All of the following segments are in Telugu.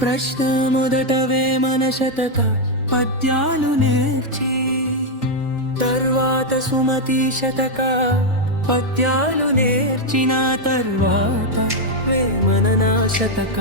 ప్రశ్న మొదట వేమన శతక పద్యాలు నేర్చి, తర్వాత సుమతి శతక పద్యాలు నేర్చిన తర్వాత వేమన నా శతక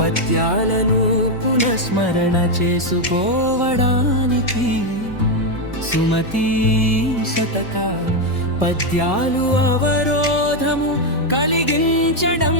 పద్యాలను పునఃస్మరణ చేసుకోవడానికి సుమతి శతక పద్యాలు అవరోధము కలిగించడం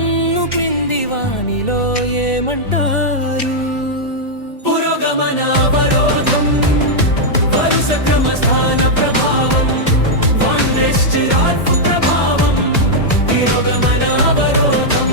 క్రింది వానిలో ఏమంటారు? పురోగమన అవరోధం, వరుస క్రమస్థాన ప్రభావం, వాన్నిశ్చిరాత్మ ప్రభావం, తిరోగమన అవరోధం,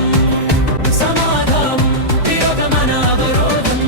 సమాధానం, తిరోగమన అవరోధం,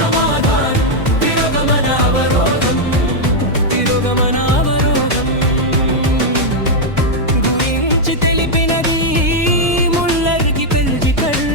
సమాధానం, తిరోగమన అవరోధం, తిరోగమన అవరోధం గురించి తెలిపినది ముల్లరికి పిల్జికల్.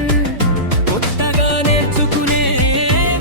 కొత్తగా నేర్చుకునే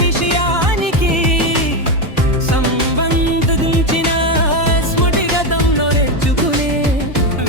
విషయానికి సంబంధించిన స్ఫుటిగతంలో నేర్చుకునే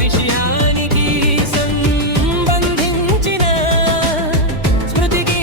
విషయానికి సంబంధించిన స్మృతికి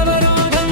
అవరోధం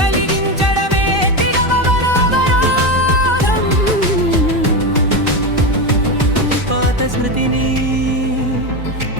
కలిగించడమే తిరోగమనావరోధం. పాత స్మృతిని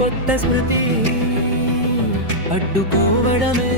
కొత్త స్మృతి అడ్డుకోవడమే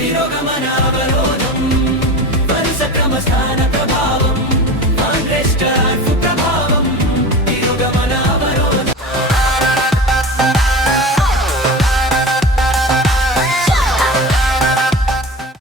తిరోగమనావరోధం, వరుస క్రమస్థాన